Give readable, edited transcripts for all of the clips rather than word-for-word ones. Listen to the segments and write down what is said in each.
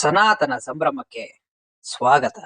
ಸನಾತನ ಸಂಭ್ರಮಕ್ಕೆ ಸ್ವಾಗತ.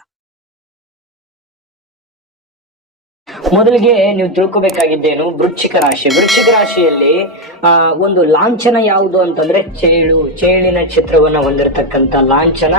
ಮೊದಲಿಗೆ ನೀವು ತಿಳ್ಕೊಬೇಕಾಗಿದ್ದೇನು, ವೃಶ್ಚಿಕ ರಾಶಿ. ವೃಶ್ಚಿಕ ರಾಶಿಯಲ್ಲಿ ಒಂದು ಲಾಂಛನ ಯಾವುದು ಅಂತಂದ್ರೆ ಚೇಳಿನ ಚಿತ್ರವನ್ನ ಹೊಂದಿರತಕ್ಕಂತ ಲಾಂಛನ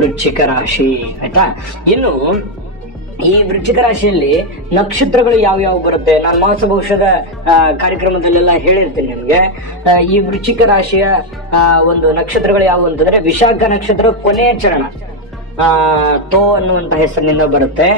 ವೃಶ್ಚಿಕ ರಾಶಿ. ಆಯ್ತಾ? ಇನ್ನು ಈ ವೃಶ್ಚಿಕ ರಾಶಿಯಲ್ಲಿ ನಕ್ಷತ್ರಗಳು ಯಾವ ಬರುತ್ತೆ, ನಾನು ಮಾಸ ಭವಿಷ್ಯದ ಕಾರ್ಯಕ್ರಮದಲ್ಲೆಲ್ಲ ಹೇಳಿರ್ತೀನಿ ನಿಮ್ಗೆ. ಈ ವೃಶ್ಚಿಕ ರಾಶಿಯ ಒಂದು ನಕ್ಷತ್ರಗಳು ಯಾವುವು ಅಂತಂದ್ರೆ ವಿಶಾಖ ನಕ್ಷತ್ರ ಕೊನೆಯ ಚರಣ, ತೋ ಅನ್ನುವಂತ ಹೆಸರಿನಿಂದ ಬರುತ್ತೆ,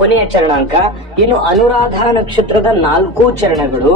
ಕೊನೆಯ ಚರಣಾಂಕ. ಇನ್ನು ಅನುರಾಧ ನಕ್ಷತ್ರದ 4 ಚರಣಗಳು,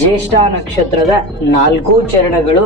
ಜ್ಯೇಷ್ಠ ನಕ್ಷತ್ರದ 4 ಚರಣಗಳು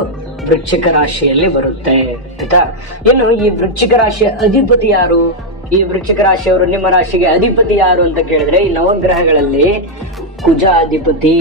ವೃಶ್ಚಿಕ ರಾಶಿಯಲ್ಲಿ ಬರುತ್ತೆ. ಆಯ್ತಾ? ಇನ್ನು ಈ ವೃಶ್ಚಿಕ ರಾಶಿಯ ಅಧಿಪತಿ ಯಾರು? ಈ ವೃಶ್ಚಿಕ ರಾಶಿಯವರು ನಿಮ್ಮ ರಾಶಿಗೆ ಅಧಿಪತಿ ಯಾರು ಅಂತ ಕೇಳಿದ್ರೆ, ಈ ನವಗ್ರಹಗಳಲ್ಲಿ ಕುಜ ಅಧಿಪತಿ,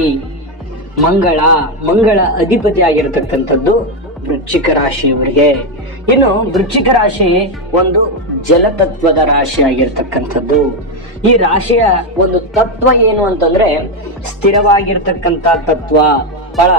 ಮಂಗಳ ಅಧಿಪತಿ ಆಗಿರತಕ್ಕಂಥದ್ದು ವೃಶ್ಚಿಕ ರಾಶಿಯವರಿಗೆ. ಇನ್ನು ವೃಶ್ಚಿಕ ರಾಶಿ ಒಂದು ಜಲತತ್ವದ ರಾಶಿ ಆಗಿರ್ತಕ್ಕಂಥದ್ದು. ಈ ರಾಶಿಯ ಒಂದು ತತ್ವ ಏನು ಅಂತಂದ್ರೆ ಸ್ಥಿರವಾಗಿರ್ತಕ್ಕಂಥ ತತ್ವ, ಬಹಳ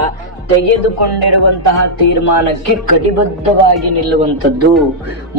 ತೆಗೆದುಕೊಂಡಿರುವಂತಹ ತೀರ್ಮಾನಕ್ಕೆ ಕಟಿಬದ್ಧವಾಗಿ ನಿಲ್ಲುವಂಥದ್ದು,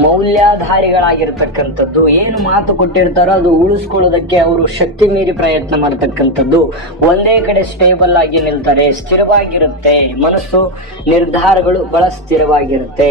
ಮೌಲ್ಯಾಧಾರಿಗಳಾಗಿರ್ತಕ್ಕಂಥದ್ದು. ಏನು ಮಾತು ಕೊಟ್ಟಿರ್ತಾರೋ ಅದು ಉಳಿಸ್ಕೊಳ್ಳೋದಕ್ಕೆ ಅವರು ಶಕ್ತಿ ಮೀರಿ ಪ್ರಯತ್ನ ಮಾಡತಕ್ಕಂಥದ್ದು. ಒಂದೇ ಕಡೆ ಸ್ಟೇಬಲ್ ಆಗಿ ನಿಲ್ತಾರೆ, ಸ್ಥಿರವಾಗಿರುತ್ತೆ ಮನಸ್ಸು, ನಿರ್ಧಾರಗಳು ಬಹಳ ಸ್ಥಿರವಾಗಿರುತ್ತೆ.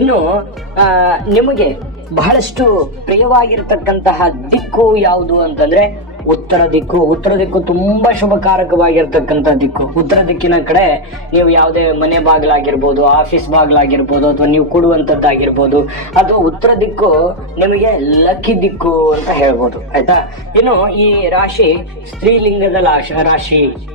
ಇನ್ನು ನಿಮಗೆ ಬಹಳಷ್ಟು ಪ್ರಿಯವಾಗಿರ್ತಕ್ಕಂತಹ ದಿಕ್ಕು ಯಾವುದು ಅಂತಂದ್ರೆ ಉತ್ತರ ದಿಕ್ಕು. ಉತ್ತರ ದಿಕ್ಕು ತುಂಬಾ ಶುಭಕಾರಕವಾಗಿರ್ತಕ್ಕಂಥ ದಿಕ್ಕು. ಉತ್ತರ ದಿಕ್ಕಿನ ಕಡೆ ನೀವು ಯಾವುದೇ ಮನೆ ಬಾಗಿಲಾಗಿರ್ಬೋದು, ಆಫೀಸ್ ಬಾಗಿಲಾಗಿರ್ಬೋದು, ಅಥವಾ ನೀವು ಕೊಡುವಂತದ್ದಾಗಿರ್ಬೋದು, ಅಥವಾ ಉತ್ತರ ದಿಕ್ಕು ನಿಮಗೆ ಲಕ್ಕಿ ದಿಕ್ಕು ಅಂತ ಹೇಳ್ಬೋದು. ಆಯ್ತಾ? ಇನ್ನು ಈ ರಾಶಿ ಸ್ತ್ರೀಲಿಂಗದ ರಾಶಿ.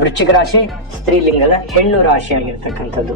ವೃಶ್ಚಿಕ ರಾಶಿ ಸ್ತ್ರೀಲಿಂಗದ ಹೆಣ್ಣು ರಾಶಿ ಆಗಿರ್ತಕ್ಕಂಥದ್ದು.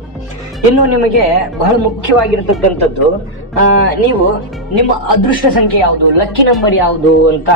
ಇನ್ನು ನಿಮಗೆ ಬಹಳ ಮುಖ್ಯವಾಗಿರ್ತಕ್ಕಂಥದ್ದು, ನೀವು ನಿಮ್ಮ ಅದೃಷ್ಟ ಸಂಖ್ಯೆ ಯಾವುದು, ಲಕ್ಕಿ ನಂಬರ್ ಯಾವುದು ಅಂತ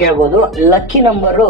ಕೇಳ್ಬೋದು. ಲಕ್ಕಿ ನಂಬರು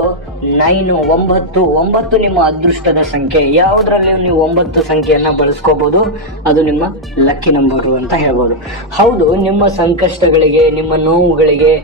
9 ನಿಮ್ಮ ಅದೃಷ್ಟದ ಸಂಖ್ಯೆ. ಯಾವುದ್ರಲ್ಲಿ ನೀವು 9 ಸಂಖ್ಯೆಯನ್ನ ಬಳಸ್ಕೋಬಹುದು, ಅದು ನಿಮ್ಮ ಲಕ್ಕಿ ನಂಬರು ಅಂತ ಹೇಳ್ಬೋದು. ಹೌದು, ನಿಮ್ಮ ಸಂಕಷ್ಟಗಳಿಗೆ, ನಿಮ್ಮ ನೋವುಗಳಿಗೆ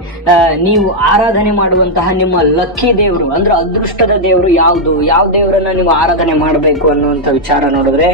ನೀವು ಆರಾಧನೆ ಮಾಡುವಂತಹ ನಿಮ್ಮ ಲಕ್ಕಿ ದೇವರು ಅಂದ್ರೆ ಅದೃಷ್ಟದ ದೇವರು ಯಾವುದು, ಯಾವ ದೇವರನ್ನ ನೀವು ಆರಾಧನೆ ಮಾಡಬೇಕು ಅನ್ನುವಂಥ ವಿಚಾರ ನೋಡಿದ್ರೆ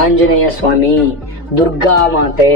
ಆಂಜನೇಯ ಸ್ವಾಮಿ, ದುರ್ಗಾ ಮಾತೆ.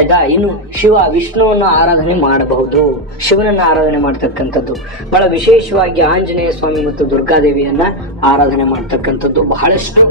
ಆಯ್ತಾ? ಇನ್ನು ಶಿವ, ವಿಷ್ಣುವನ್ನು ಆರಾಧನೆ ಮಾಡಬಹುದು. ಶಿವನನ್ನ ಆರಾಧನೆ ಮಾಡ್ತಕ್ಕಂಥದ್ದು ಬಹಳ ವಿಶೇಷವಾಗಿ ಆಂಜನೇಯ ಸ್ವಾಮಿ ಮತ್ತು ದುರ್ಗಾದೇವಿಯನ್ನ ಆರಾಧನೆ ಮಾಡ್ತಕ್ಕಂಥದ್ದು ಬಹಳಷ್ಟು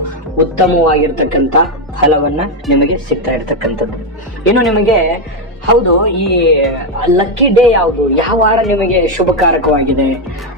ಉತ್ತಮವಾಗಿರ್ತಕ್ಕಂಥ ಫಲವನ್ನ ನಿಮಗೆ ಸಿಗ್ತಾ ಇರ್ತಕ್ಕಂಥದ್ದು. ಇನ್ನು ನಿಮಗೆ ಹೌದು, ಈ ಲಕ್ಕಿ ಡೇ ಯಾವುದು, ಯಾವ ವಾರ ನಿಮಗೆ ಶುಭಕಾರಕವಾಗಿದೆ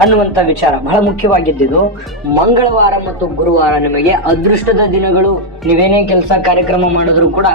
ಅನ್ನುವಂಥ ವಿಚಾರ ಬಹಳ ಮುಖ್ಯವಾಗಿದ್ದು. ಮಂಗಳವಾರ ಮತ್ತು ಗುರುವಾರ ನಿಮಗೆ ಅದೃಷ್ಟದ ದಿನಗಳು. ನೀವೇನೇ ಕೆಲಸ ಕಾರ್ಯಕ್ರಮ ಮಾಡಿದ್ರು ಕೂಡ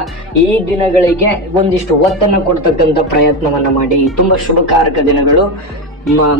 ಈ ದಿನಗಳಿಗೆ ಒಂದಿಷ್ಟು ಒತ್ತನ್ನು ಕೊಡ್ತಕ್ಕಂಥ ಪ್ರಯತ್ನವನ್ನ ಮಾಡಿ. ತುಂಬಾ ಶುಭಕಾರಕ ದಿನಗಳು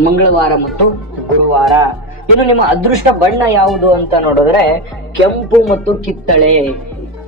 ಮಂಗಳವಾರ ಮತ್ತು ಗುರುವಾರ. ಇನ್ನು ನಿಮ್ಮ ಅದೃಷ್ಟ ಬಣ್ಣ ಯಾವುದು ಅಂತ ನೋಡಿದ್ರೆ ಕೆಂಪು ಮತ್ತು ಕಿತ್ತಳೆ.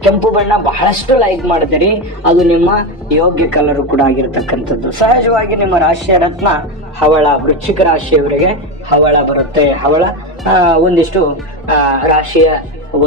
ಕೆಂಪು ಬಣ್ಣ ಬಹಳಷ್ಟು ಲೈಕ್ ಮಾಡ್ತೀರಿ, ಅದು ನಿಮ್ಮ ಯೋಗ್ಯ ಕಲರ್ ಕೂಡ ಆಗಿರ್ತಕ್ಕಂಥದ್ದು. ಸಹಜವಾಗಿ ನಿಮ್ಮ ರಾಶಿಯ ರತ್ನ ಹವಳ. ವೃಶ್ಚಿಕ ರಾಶಿಯವರಿಗೆ ಹವಳ ಬರುತ್ತೆ. ಹವಳ ಒಂದಿಷ್ಟು ರಾಶಿಯ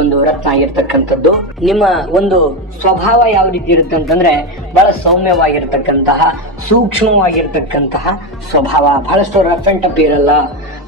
ಒಂದು ರತ್ನ ಆಗಿರ್ತಕ್ಕಂಥದ್ದು. ನಿಮ್ಮ ಒಂದು ಸ್ವಭಾವ ಯಾವ ರೀತಿ ಇರುತ್ತೆ ಅಂತಂದ್ರೆ ಬಹಳ ಸೌಮ್ಯವಾಗಿರ್ತಕ್ಕಂತಹ, ಸೂಕ್ಷ್ಮವಾಗಿರ್ತಕ್ಕಂತಹ ಸ್ವಭಾವ. ಬಹಳಷ್ಟು ರಫ್ ಅಂಡ್ ಟಫ್ ಇರಲ್ಲ,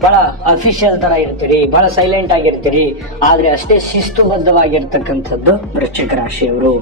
ಬಹಳ ಅಫಿಷಿಯಲ್ ತರ ಇರ್ತೀರಿ, ಬಹಳ ಸೈಲೆಂಟ್ ಆಗಿರ್ತೀರಿ, ಆದ್ರೆ ಅಷ್ಟೇ ಶಿಸ್ತುಬದ್ಧವಾಗಿರ್ತಕ್ಕಂಥದ್ದು ವೃಶ್ಚಿಕ ರಾಶಿಯವರು.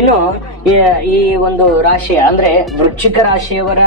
ಇನ್ನು ಈ ಒಂದು ರಾಶಿಯ ಅಂದ್ರೆ ವೃಶ್ಚಿಕ ರಾಶಿಯವರ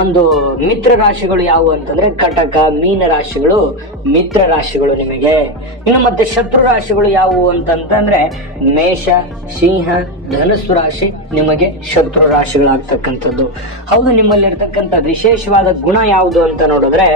ಒಂದು ಮಿತ್ರ ರಾಶಿಗಳು ಯಾವುವು ಅಂತಂದ್ರೆ ಕಟಕ, ಮೀನ ರಾಶಿಗಳು ಮಿತ್ರ ರಾಶಿಗಳು ನಿಮಗೆ. ಇನ್ನು ಮತ್ತೆ ಶತ್ರು ರಾಶಿಗಳು ಯಾವುವು ಅಂತಂದ್ರೆ ಮೇಷ, ಸಿಂಹ, ಧನುಸ್ಸು ರಾಶಿ ನಿಮಗೆ ಶತ್ರು ರಾಶಿಗಳಾಗ್ತಕ್ಕಂಥದ್ದು. ಹೌದು, ನಿಮ್ಮಲ್ಲಿರ್ತಕ್ಕಂಥ ವಿಶೇಷವಾದ ಗುಣ ಯಾವುದು ಅಂತ ನೋಡಿದ್ರೆ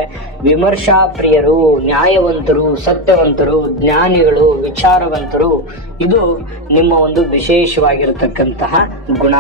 ವಿಮರ್ಶಾ ಪ್ರಿಯರು, ನ್ಯಾಯವಂತರು, ಸತ್ಯವಂತರು, ಜ್ಞಾನಿಗಳು, ವಿಚಾರವಂತರು. ಇದು ನಿಮ್ಮ ಒಂದು ವಿಶೇಷವಾಗಿರತಕ್ಕಂತಹ ಗುಣ.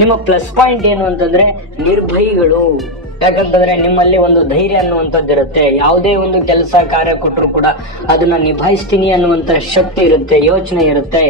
ನಿಮ್ಮ ಪ್ಲಸ್ ಪಾಯಿಂಟ್ ಏನು ಅಂತಂದ್ರೆ ನಿರ್ಭಯಿಗಳು. ಯಾಕಂತಂದ್ರೆ ನಿಮ್ಮಲ್ಲಿ ಒಂದು ಧೈರ್ಯ ಅನ್ನುವಂಥದ್ದು ಇರುತ್ತೆ. ಯಾವುದೇ ಒಂದು ಕೆಲಸ ಕಾರ್ಯ ಕೊಟ್ಟರು ಕೂಡ ಅದನ್ನ ನಿಭಾಯಿಸ್ತೀನಿ ಅನ್ನುವಂತ ಶಕ್ತಿ ಇರುತ್ತೆ, ಯೋಚನೆ ಇರುತ್ತೆ.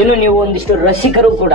ಇನ್ನು ನೀವು ಒಂದಿಷ್ಟು ರಸಿಕರು ಕೂಡ.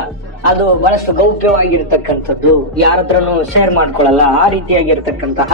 ಅದು ಬಹಳಷ್ಟು ಗೌಪ್ಯವಾಗಿರ್ತಕ್ಕಂಥದ್ದು, ಯಾರ ಹತ್ರನೂ ಶೇರ್ ಮಾಡ್ಕೊಳ್ಳಲ್ಲ, ಆ ರೀತಿಯಾಗಿರ್ತಕ್ಕಂತಹ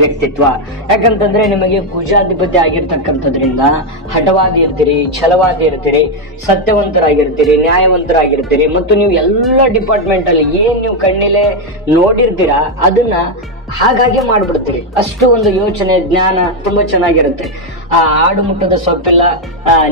ವ್ಯಕ್ತಿತ್ವ. ಯಾಕಂತಂದ್ರೆ ನಿಮಗೆ ಕುಜಾಧಿಪತಿ ಆಗಿರ್ತಕ್ಕಂಥದ್ರಿಂದ ಹಠವಾದಿ ಇರ್ತೀರಿ, ಛಲವಾದಿ ಇರ್ತೀರಿ, ಸತ್ಯವಂತರಾಗಿರ್ತೀರಿ, ನ್ಯಾಯವಂತರಾಗಿರ್ತೀರಿ. ಮತ್ತು ನೀವು ಎಲ್ಲ ಡಿಪಾರ್ಟ್ಮೆಂಟ್ ಅಲ್ಲಿ ಏನ್ ನೀವು ಕಣ್ಣಿಲೆ ನೋಡಿರ್ತೀರಾ ಅದನ್ನ ಹಾಗಾಗಿ ಮಾಡ್ಬಿಡ್ತೀರಿ. ಅಷ್ಟು ಒಂದು ಯೋಚನೆ, ಜ್ಞಾನ ತುಂಬಾ ಚೆನ್ನಾಗಿರುತ್ತೆ. ಆಡು ಮುಟ್ಟದ ಸೊಪ್ಪಿಲ್ಲ,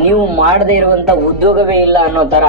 ನೀವು ಮಾಡದೇ ಇರುವಂತ ಉದ್ಯೋಗವೇ ಇಲ್ಲ ಅನ್ನೋ ತರ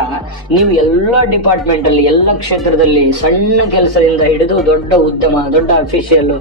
ನೀವು ಎಲ್ಲ ಡಿಪಾರ್ಟ್ಮೆಂಟ್ ಅಲ್ಲಿ, ಎಲ್ಲ ಕ್ಷೇತ್ರದಲ್ಲಿ, ಸಣ್ಣ ಕೆಲಸದಿಂದ ಹಿಡಿದು ದೊಡ್ಡ ಉದ್ಯಮ, ದೊಡ್ಡ ಅಫಿಷಿಯಲ್,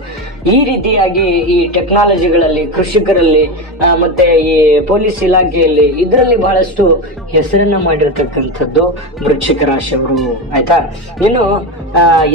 ಈ ರೀತಿಯಾಗಿ ಈ ಟೆಕ್ನಾಲಜಿಗಳಲ್ಲಿ, ಕೃಷಿಕರಲ್ಲಿ, ಮತ್ತೆ ಈ ಪೊಲೀಸ್ ಇಲಾಖೆಯಲ್ಲಿ, ಇದರಲ್ಲಿ ಬಹಳಷ್ಟು ಹೆಸರನ್ನ ಮಾಡಿರ್ತಕ್ಕಂಥದ್ದು ವೃಶ್ಚಿಕ ರಾಶಿಯವರು. ಆಯ್ತಾ? ಇನ್ನು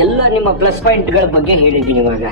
ಎಲ್ಲ ನಿಮ್ಮ ಪ್ಲಸ್ ಪಾಯಿಂಟ್ಗಳ ಬಗ್ಗೆ ಹೇಳಿದ್ದೀನಿ ಇವಾಗ.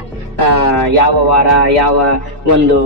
ಯಾವ ವಾರ ಯಾವ ಒಂದು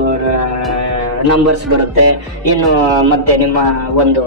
ನಂಬರ್ಸ್ ಬರುತ್ತೆ, ಇನ್ನು ಮತ್ತೆ ನಿಮ್ಮ ಒಂದು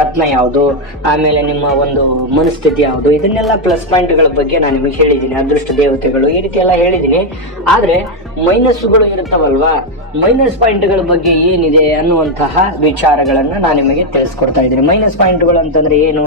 ರತ್ನ ಯಾವುದು, ಆಮೇಲೆ ನಿಮ್ಮ ಒಂದು ಮನಸ್ಥಿತಿ ಯಾವುದು, ಇದನ್ನೆಲ್ಲ ಪ್ಲಸ್ ಪಾಯಿಂಟ್ಗಳ ಬಗ್ಗೆ ನಾನು ನಿಮಗೆ ಹೇಳಿದ್ದೀನಿ. ಅದೃಷ್ಟ ದೇವತೆಗಳು, ಈ ರೀತಿ ಎಲ್ಲ ಹೇಳಿದ್ದೀನಿ. ಆದ್ರೆ ಮೈನಸ್ಗಳು ಇರುತ್ತವಲ್ವಾ, ಮೈನಸ್ ಪಾಯಿಂಟ್ಗಳ ಬಗ್ಗೆ ಏನಿದೆ ಅನ್ನುವಂತಹ ವಿಚಾರಗಳನ್ನ ನಾನು ನಿಮಗೆ ತಿಳಿಸ್ಕೊಡ್ತಾ ಇದ್ದೀನಿ. ಮೈನಸ್ ಪಾಯಿಂಟ್ಗಳು ಅಂತಂದ್ರೆ ಏನು?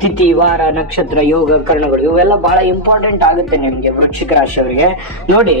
ತಿಥಿ, ವಾರ, ನಕ್ಷತ್ರ, ಯೋಗ, ಕರ್ಣಗಳು, ಇವೆಲ್ಲ ಬಹಳ ಇಂಪಾರ್ಟೆಂಟ್ ಆಗುತ್ತೆ ನಿಮಗೆ ವೃಶ್ಚಿಕ ರಾಶಿಯವರಿಗೆ. ನೋಡಿ,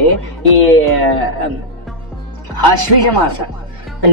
ಈ ಆಶ್ವೀಜ ಮಾಸ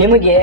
ನಿಮಗೆ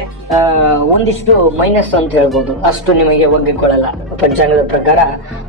ಒಂದಿಷ್ಟು ಮೈನಸ್ ಅಂತ ಹೇಳ್ಬೋದು. ಅಷ್ಟು ನಿಮಗೆ ಒಗ್ಗಿಕೊಳ್ಳಲ್ಲ. ಪಂಚಾಂಗದ ಪ್ರಕಾರ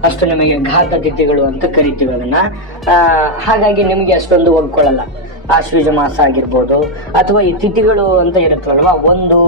ಅಷ್ಟು ನಿಮಗೆ ಘಾತ ತಿಥಿಗಳು ಅಂತ ಕರಿತೀವಿ ಅದನ್ನ. ಹಾಗಾಗಿ ನಿಮಗೆ ಅಷ್ಟೊಂದು ಒಗ್ಕೊಳ್ಳಲ್ಲ. ಆಶ್ವೀಜ ಮಾಸ ಆಗಿರ್ಬೋದು, ಅಥವಾ ಈ ತಿಥಿಗಳು ಅಂತ ಇರುತ್ತಲ್ವಾ, 1,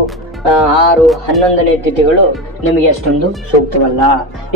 6, 11ನೇ ತಿಥಿಗಳು ನಿಮಗೆ ಅಷ್ಟೊಂದು ಸೂಕ್ತವಲ್ಲ.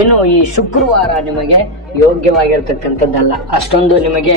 ಇನ್ನು ಈ ಶುಕ್ರವಾರ ನಿಮಗೆ ಯೋಗ್ಯವಾಗಿರ್ತಕ್ಕಂಥದ್ದಲ್ಲ. ಅಷ್ಟೊಂದು ನಿಮಗೆ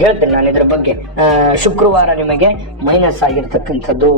ಹೇಳ್ತೇನೆ ನಾನು ಇದ್ರ ಬಗ್ಗೆ. ಶುಕ್ರವಾರ ನಿಮಗೆ ಮೈನಸ್ ಆಗಿರ್ತಕ್ಕಂಥದ್ದು.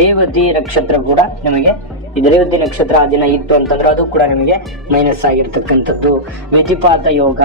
ರೇವತಿ ನಕ್ಷತ್ರ ಕೂಡ ನಿಮಗೆ, ಇದು ರೇವತಿ ನಕ್ಷತ್ರ ಆ ದಿನ ಇತ್ತು ಅಂತಂದ್ರೆ ಅದು ಕೂಡ ನಿಮಗೆ ಮೈನಸ್ ಆಗಿರ್ತಕ್ಕಂಥದ್ದು. ವ್ಯತಿಪಾತ ಯೋಗ,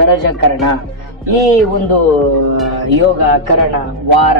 ಗರಜ ಕರ್ಣ, ಈ ಒಂದು ಯೋಗ, ಕರಣ, ವಾರ,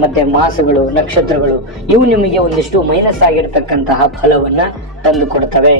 ಮತ್ತೆ ಮಾಸಗಳು, ನಕ್ಷತ್ರಗಳು, ಇವು ನಿಮಗೆ ಒಂದಿಷ್ಟು ಮೈನಸ್ ಆಗಿರ್ತಕ್ಕಂತಹ ಫಲವನ್ನ ತಂದು ಕೊಡ್ತವೆ.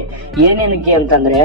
ಏನೇನಕ್ಕೆ ಅಂತಂದ್ರೆ,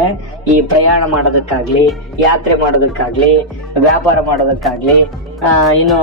ಈ ಪ್ರಯಾಣ ಮಾಡೋದಕ್ಕಾಗ್ಲಿ, ಯಾತ್ರೆ ಮಾಡೋದಕ್ಕಾಗ್ಲಿ, ವ್ಯಾಪಾರ ಮಾಡೋದಕ್ಕಾಗ್ಲಿ, ಇನ್ನು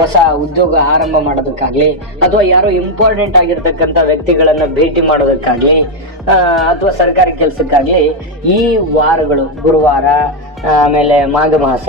ಹೊಸ ಉದ್ಯೋಗ ಆರಂಭ ಮಾಡೋದಕ್ಕಾಗ್ಲಿ, ಅಥವಾ ಯಾರೋ ಇಂಪಾರ್ಟೆಂಟ್ ಆಗಿರ್ತಕ್ಕಂಥ ವ್ಯಕ್ತಿಗಳನ್ನ ಭೇಟಿ ಮಾಡೋದಕ್ಕಾಗ್ಲಿ, ಅಥವಾ ಸರ್ಕಾರಿ ಕೆಲಸಕ್ಕಾಗ್ಲಿ, ಈ ವಾರಗಳು, ಗುರುವಾರ, ಆಮೇಲೆ ಮಾಘ ಮಾಸ,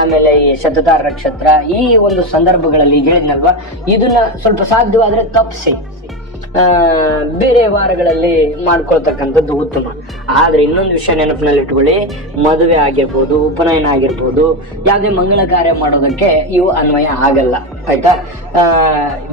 ಆಮೇಲೆ ಈ ಶತತಾರ ನಕ್ಷತ್ರ, ಈ ಒಂದು ಸಂದರ್ಭಗಳಲ್ಲಿ ಹೇಳಿದ್ನಲ್ವಾ, ಇದನ್ನ ಸ್ವಲ್ಪ ಸಾಧ್ಯವಾದ್ರೆ ತಪ್ಪಿಸಿ ಬೇರೆ ವಾರಗಳಲ್ಲಿ ಮಾಡ್ಕೊಳ್ತಕ್ಕಂಥದ್ದು ಉತ್ತಮ. ಆದ್ರೆ ಇನ್ನೊಂದು ವಿಷಯ ನೆನಪಿನಲ್ಲಿ ಇಟ್ಕೊಳ್ಳಿ, ಮದುವೆ ಆಗಿರ್ಬೋದು, ಉಪನಯನ ಆಗಿರ್ಬೋದು, ಯಾವುದೇ ಮಂಗಳ ಕಾರ್ಯ ಮಾಡೋದಕ್ಕೆ ಇವು ಅನ್ವಯ ಆಗಲ್ಲ. ಆಯ್ತಾ?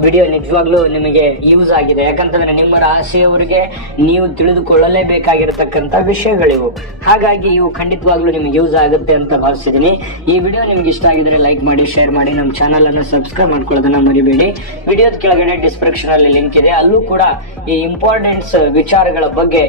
ವಿಡಿಯೋ ನಿಜವಾಗ್ಲೂ ನಿಮಗೆ ಯೂಸ್ ಆಗಿದೆ. ಯಾಕಂತಂದ್ರೆ ನಿಮ್ಮ ರಾಶಿಯವರಿಗೆ ನೀವು ತಿಳಿದುಕೊಳ್ಳಲೇಬೇಕಾಗಿರತಕ್ಕಂಥ ವಿಷಯಗಳಿವು. ಹಾಗಾಗಿ ಇವು ಖಂಡಿತವಾಗ್ಲೂ ನಿಮ್ಗೆ ಯೂಸ್ ಆಗುತ್ತೆ ಅಂತ ಭಾವಿಸಿದ್ದೀನಿ. ಈ ವಿಡಿಯೋ ನಿಮ್ಗೆ ಇಷ್ಟ ಆಗಿದ್ರೆ ಲೈಕ್ ಮಾಡಿ, ಶೇರ್ ಮಾಡಿ, ನಮ್ಮ ಚಾನಲ್ ಅನ್ನು ಸಬ್ಸ್ಕ್ರೈಬ್ ಮಾಡ್ಕೊಳ್ಳೋದನ್ನ ಮರಿಬೇಡಿ. ವಿಡಿಯೋದ ಕೆಳಗಡೆ ಡಿಸ್ಕ್ರಿಪ್ಷನ್ ಅಲ್ಲಿ ಲಿಂಕ್ ಇದೆ, ಅಲ್ಲೂ ಕೂಡ ಈ ಇಂಪಾರ್ಟೆಂಟ್ಸ್ ವಿಚಾರಗಳ ಬಗ್ಗೆ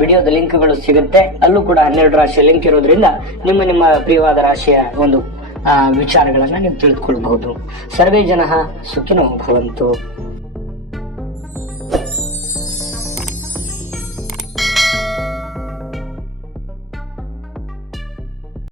ವಿಡಿಯೋದ ಲಿಂಕ್ಗಳು ಸಿಗುತ್ತೆ. ಅಲ್ಲೂ ಕೂಡ 12 ರಾಶಿಯ ಲಿಂಕ್ ಇರೋದ್ರಿಂದ ನಿಮ್ಮ ಪ್ರಿಯವಾದ ರಾಶಿಯ ಒಂದು ವಿಚಾರಗಳನ್ನ ನೀವು ತಿಳಿದುಕೊಳ್ಬಹುದು. ಸರ್ವೇ ಜನಃ ಸುಖಿನೋ ಭವಂತು.